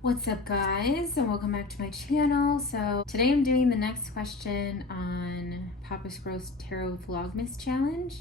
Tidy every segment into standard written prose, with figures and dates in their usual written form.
What's up, guys, and welcome back to my channel. So today I'm doing the next question on Papa Squirrel's Tarot Vlogmas challenge,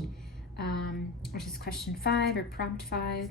which is question 5 or prompt 5,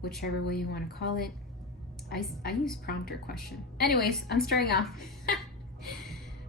whichever way you want to call it. I use prompt or question. Anyways, I'm starting off.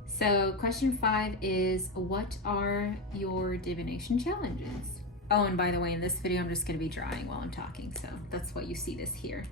So question 5 is, what are your divination challenges? Oh, and by the way, in this video I'm just going to be drawing while I'm talking, so that's what you see this here.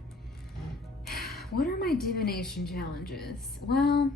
What are my divination challenges? Well,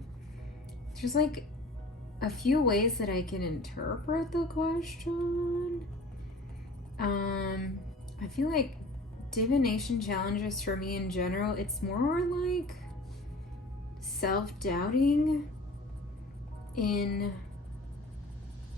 there's like a few ways that I can interpret the question. I feel like divination challenges for me in general, it's more like self-doubting in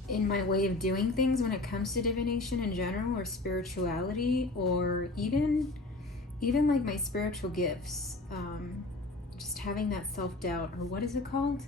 my way of doing things when it comes to divination in general, or spirituality, or even like my spiritual gifts. Just having that self-doubt, or what is it called?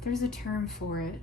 There's a term for it.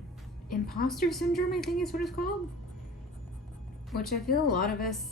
Imposter syndrome, I think is what it's called. Which I feel a lot of us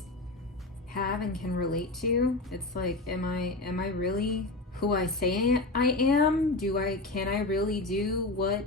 have and can relate to. It's like, am I really who I say I am? Can I really do what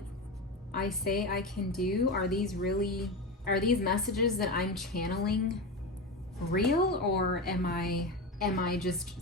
I say I can do? Are these messages that I'm channeling real, or am I just,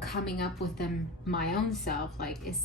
coming up with them my own self? Like, is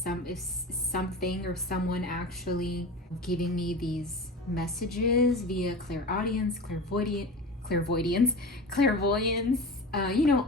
something or someone actually giving me these messages via clairaudience, clairvoyance,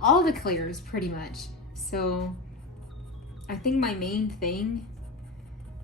all the clairs pretty much. So I think my main thing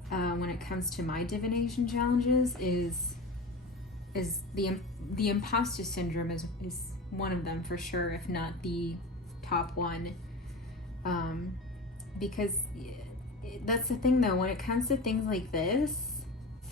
when it comes to my divination challenges is the imposter syndrome is one of them for sure, if not the top one. Because that's the thing though, when it comes to things like this,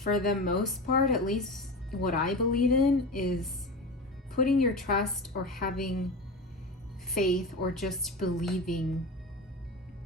for the most part, at least what I believe in, is putting your trust or having faith, or just believing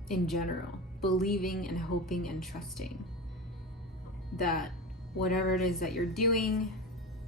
in general, believing and hoping and trusting that whatever it is that you're doing,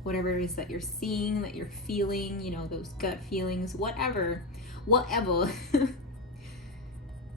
whatever it is that you're seeing, that you're feeling, those gut feelings, whatever,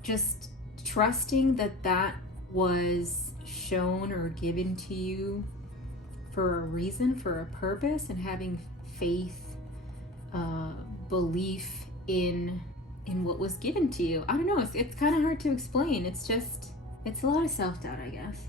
just trusting that was shown or given to you for a reason, for a purpose, and having faith, belief in what was given to you. I don't know, it's kind of hard to explain. It's a lot of self-doubt, I guess,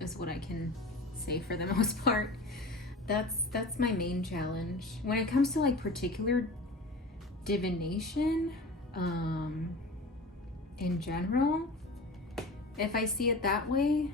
is what I can say for the most part. That's my main challenge when it comes to like particular divination. In general, if I see it that way,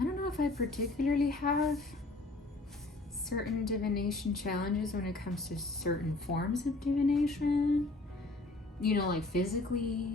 I don't know if I particularly have certain divination challenges when it comes to certain forms of divination, like physically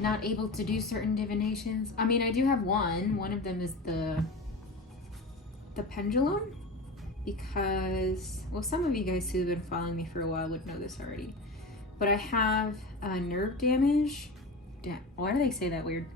not able to do certain divinations. I mean, I do have one of them is the pendulum, because, well, some of you guys who've been following me for a while would know this already, but I have nerve damage. Why do they say that weird?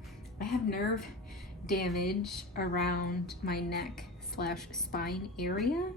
I have nerve damage around my neck / spine area,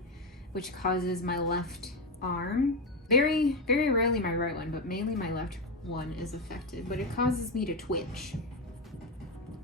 which causes my left arm, very, very rarely my right one, but mainly my left one is affected, but it causes me to twitch.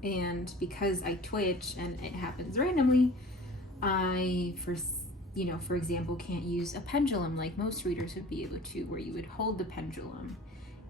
And because I twitch and it happens randomly, I, for example, can't use a pendulum like most readers would be able to, where you would hold the pendulum,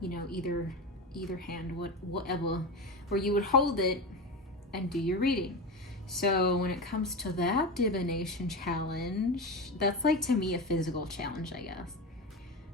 either hand, whatever, where you would hold it and do your reading. So when it comes to that divination challenge, that's like, to me, a physical challenge, I guess.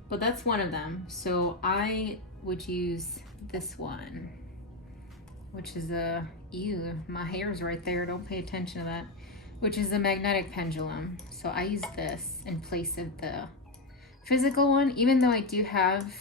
But that's one of them. So I would use this one, which is ew, my hair's right there, don't pay attention to that, which is a magnetic pendulum. So I use this in place of the physical one, even though I do have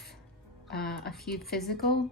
a few physical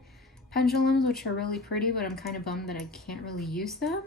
pendulums which are really pretty, but I'm kind of bummed that I can't really use them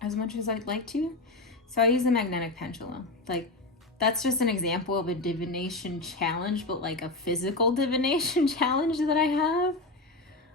as much as I'd like to. So I use the magnetic pendulum. Like, that's just an example of a divination challenge, but like a physical divination challenge that I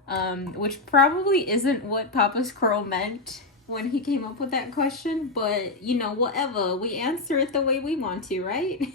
have, which probably isn't what Papa Squirrel meant when he came up with that question, but whatever, we answer it the way we want to, right?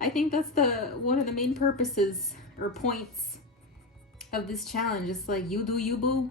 I think that's one of the main purposes or points of this challenge. It's like, you do you, boo.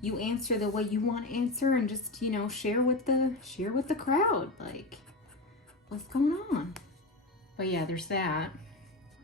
You answer the way you want to answer, and just, you know, share with the crowd. Like, what's going on? But yeah, there's that.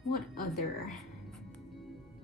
What other?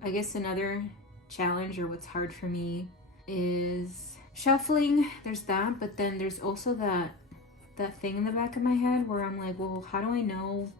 I guess another challenge, or what's hard for me, is shuffling. There's that, but then there's also that thing in the back of my head where I'm like, well, how do I know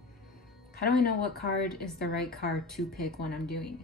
what card is the right card to pick when I'm doing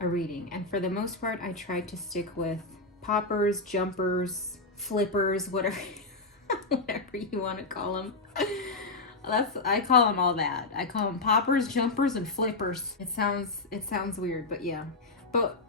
a reading? And for the most part, I try to stick with poppers, jumpers, flippers, whatever whatever you want to call them. I call them all that. I call them poppers, jumpers, and flippers. It sounds weird, but yeah. But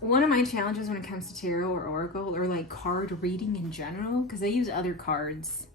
one of my challenges when it comes to tarot or oracle, or like card reading in general, because I use other cards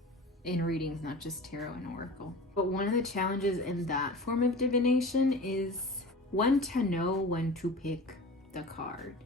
in readings, not just tarot and oracle. But one of the challenges in that form of divination is when to know when to pick the card.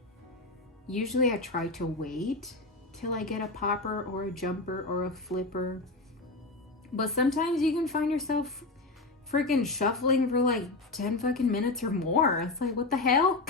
Usually I try to wait till I get a popper or a jumper or a flipper. But sometimes you can find yourself freaking shuffling for like 10 fucking minutes or more. It's like, what the hell?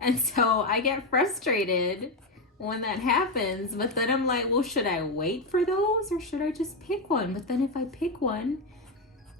And so I get frustrated when that happens. But then I'm like, well, should I wait for those or should I just pick one? But then if I pick one,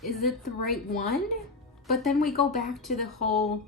is it the right one? But then we go back to the whole,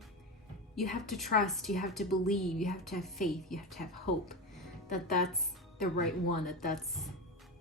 you have to trust, you have to believe, you have to have faith, you have to have hope that that's the right one, that that's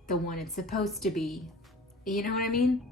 the one it's supposed to be. You know what I mean?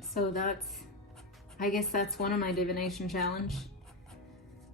So I guess that's one of my divination challenge.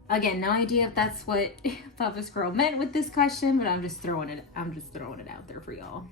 Again, no idea if that's what Papa's Girl meant with this question, but I'm just throwing it out there for y'all.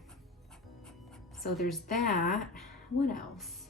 So there's that. What else?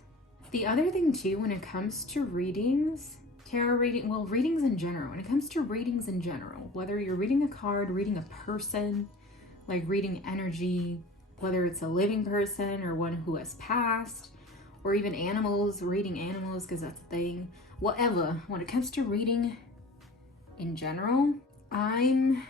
The other thing too, when it comes to readings, tarot reading, well, readings in general, when it comes to readings in general, whether you're reading a card, reading a person, like reading energy, whether it's a living person or one who has passed, or even animals, reading animals, because that's a thing, whatever. When it comes to reading in general, and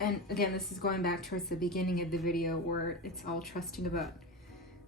again, this is going back towards the beginning of the video where it's all trusting about,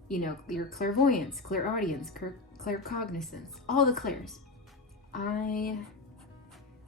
you know, your clairvoyance, clairaudience, claircognizance, all the clairs. I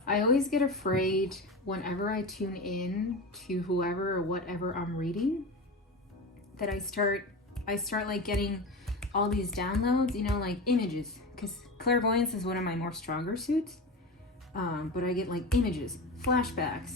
always get afraid whenever I tune in to whoever or whatever I'm reading, that I start like getting all these downloads, you know, like images, because clairvoyance is one of my more stronger suits. But I get like images, flashbacks,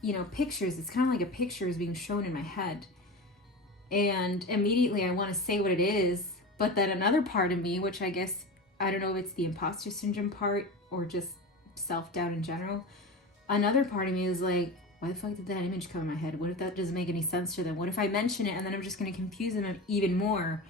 you know, pictures. It's kind of like a picture is being shown in my head. And immediately I want to say what it is, but then another part of me, which I guess, I don't know if it's the imposter syndrome part or just self-doubt in general, another part of me is like, why the fuck did that image come in my head? What if that doesn't make any sense to them? What if I mention it and then I'm just going to confuse them even more?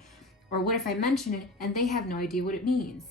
Or what if I mention it and they have no idea what it means?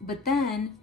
But then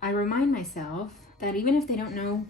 I remind myself that even if they don't know,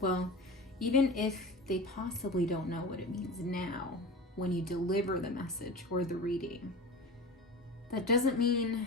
well, even if they possibly don't know what it means now, when you deliver the message or the reading, that doesn't mean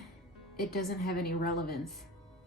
it doesn't have any relevance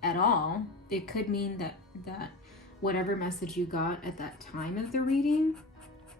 at all. It could mean that whatever message you got at that time of the reading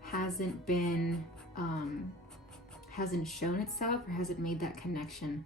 hasn't shown itself, or hasn't made that connection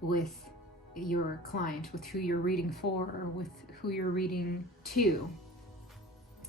with your client, with who you're reading for, or with who you're reading to.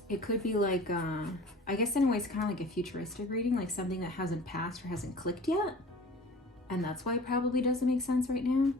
It could be like, I guess in a way it's kind of like a futuristic reading, like something that hasn't passed or hasn't clicked yet, and that's why it probably doesn't make sense right now.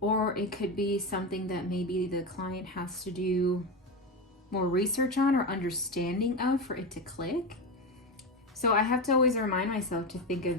Or it could be something that maybe the client has to do more research on or understanding of for it to click. So I have to always remind myself to think of,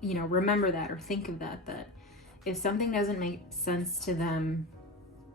you know, remember that, or think of that if something doesn't make sense to them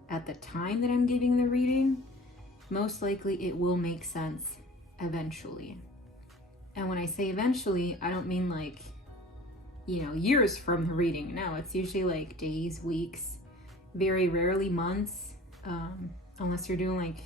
at the time that I'm giving the reading, most likely it will make sense eventually. And when I say eventually, I don't mean like, you know, years from the reading. No, it's usually like days, weeks, very rarely months, unless you're doing like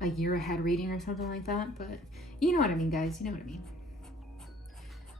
a year ahead reading or something like that. But you know what I mean, guys, you know what I mean.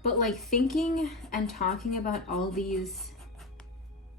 But like thinking and talking about all these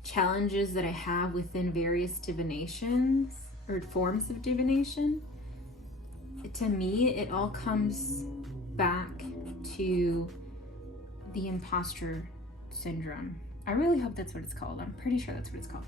challenges that I have within various divinations or forms of divination, to me, it all comes back to the imposter syndrome. I really hope that's what it's called. I'm pretty sure that's what it's called.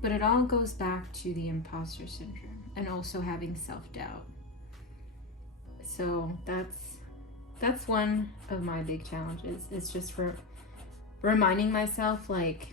But it all goes back to the imposter syndrome. and also having self-doubt. So that's one of my big challenges. It's just for reminding myself, like,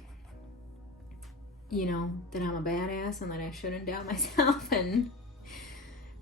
you know, that I'm a badass and that I shouldn't doubt myself, and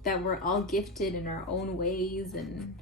that we're all gifted in our own ways, and,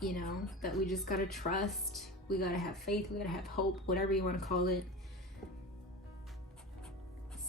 you know, that we just gotta trust, we gotta have faith, we gotta have hope, whatever you want to call it.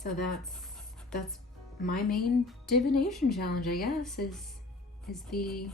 So that's my main divination challenge, I guess, is the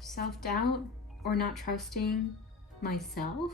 self-doubt or not trusting myself,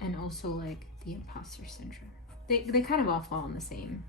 and also like the imposter syndrome. They kind of all fall in the same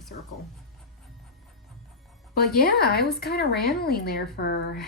circle. But yeah, I was kind of rambling there for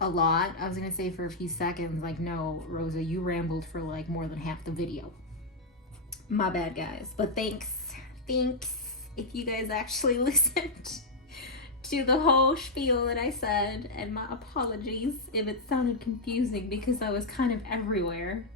a lot. I was gonna say for a few seconds, like, no, Rosa, you rambled for like more than half the video. My bad, guys. But thanks if you guys actually listened to the whole spiel that I said, and my apologies if it sounded confusing, because I was kind of everywhere,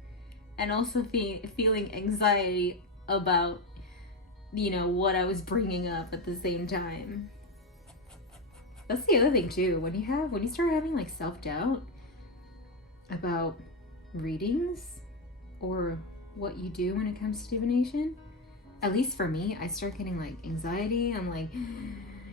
and also feeling anxiety about, you know, what I was bringing up at the same time. That's the other thing too, when you start having like self-doubt about readings or what you do when it comes to divination, at least for me, I start getting like anxiety. I'm like,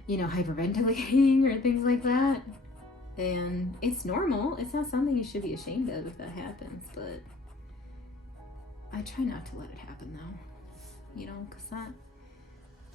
you know, hyperventilating or things like that. And it's normal. It's not something you should be ashamed of if that happens, but I try not to let it happen though. You know, because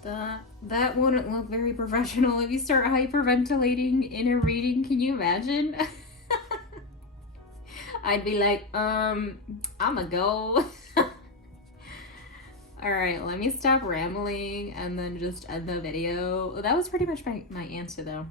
that wouldn't look very professional if you start hyperventilating in a reading. Can you imagine? I'd be like, I'ma go. All right, let me stop rambling and then just end the video. That was pretty much my answer though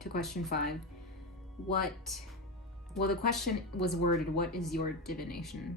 to question 5. Well, the question was worded, what is your divination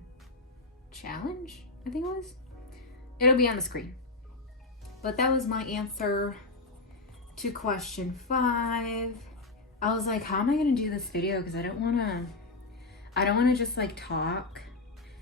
challenge? I think it was. It'll be on the screen. But that was my answer to question 5. I was like, how am I gonna do this video? Because I don't wanna just like talk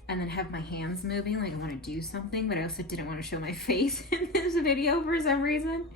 and then have my hands moving like I want to do something, but I also didn't want to show my face in this video for some reason.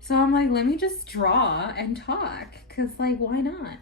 So I'm like, let me just draw and talk, because like, why not?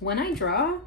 When I draw,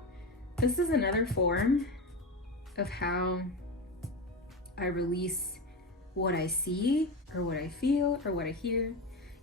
this is another form of how I release what I see or what I feel or what I hear.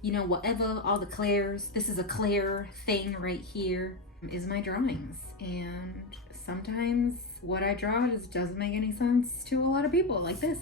You know, whatever, all the clairs. This is a clair thing right here, is my drawings. And sometimes what I draw just doesn't make any sense to a lot of people, like this.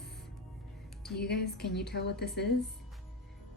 Do you guys, can you tell what this is?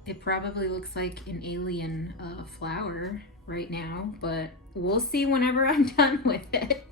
It probably looks like an alien flower right now, but we'll see whenever I'm done with it.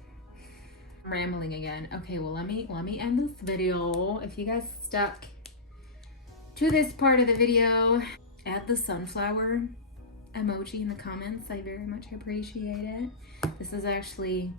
I'm rambling again. Okay, well, let me end this video. If you guys stuck to this part of the video, add the sunflower emoji in the comments. I very much appreciate it. This is actually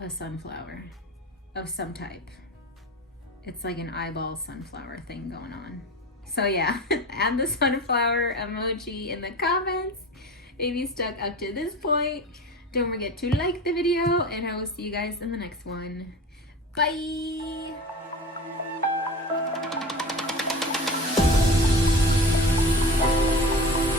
a sunflower of some type. It's like an eyeball sunflower thing going on. So yeah, add the sunflower emoji in the comments if you stuck up to this point. Don't forget to like the video, and I will see you guys in the next one. Bye!